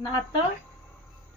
नातं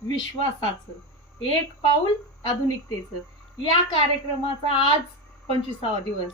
विश्वासाचं, एक पाऊल आधुनिकतेचं. या कार्यक्रमाचा आज 25वा दिवस.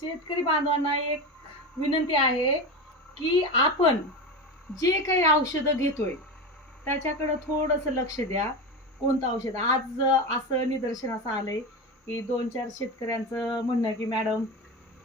शेतकरी बांधवांना एक विनंती आहे की आपण जे काही औषधं घेतोय त्याच्याकडे थोडंसं लक्ष द्या. कोणतं औषध आज असं निदर्शनास आलंय की 2-4 शेतकऱ्यांचं म्हणणं की मॅडम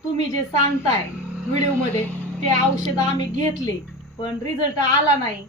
तुम्ही जे सांगताय व्हिडिओमध्ये ते औषधं आम्ही घेतले पण रिझल्ट आला नाही.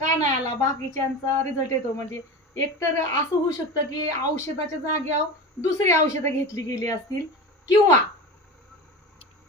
का नाही आला? बाकीच्यांचा रिझल्ट येतो. म्हणजे एकतर असं होऊ शकतं की औषधाच्या जागेवर दुसरी औषधं घेतली गेली असतील किंवा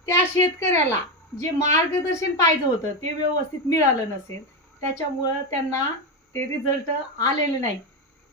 त्या शेतकऱ्याला जे मार्गदर्शन पाहिजे होतं ते व्यवस्थित मिळालं नसेल, त्याच्यामुळं त्यांना ते रिझल्ट आलेले नाही.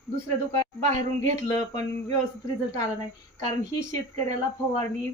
दुसऱ्या दुकानात बाहेरून घेतलं पण व्यवस्थित रिझल्ट आला नाही. कारण ही शेतकऱ्याला फवारणी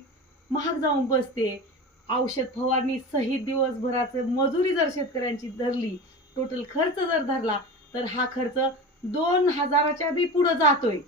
महाग जाऊन बसते. औषध फवारणी सहित दिवसभराचं मजुरी जर शेतकऱ्यांची धरली, टोटल खर्च जर धरला तर हा खर्च 2000च्या बी पुढे जातोय.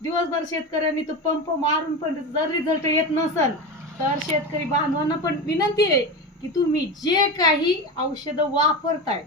दिवसभर शेतकऱ्यांनी तो पंप मारून पण जर रिझल्ट येत नसेल तर शेतकरी बांधवांना पण विनंती आहे की तुम्ही जे काही औषधं वापरताय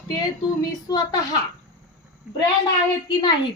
ते तुम्ही स्वतः ब्रँड आहेत की नाहीत,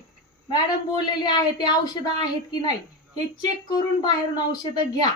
मॅडम बोललेली आहे ते औषधं आहेत की नाही हे चेक करून बाहेरून औषधं घ्या.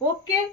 ओके.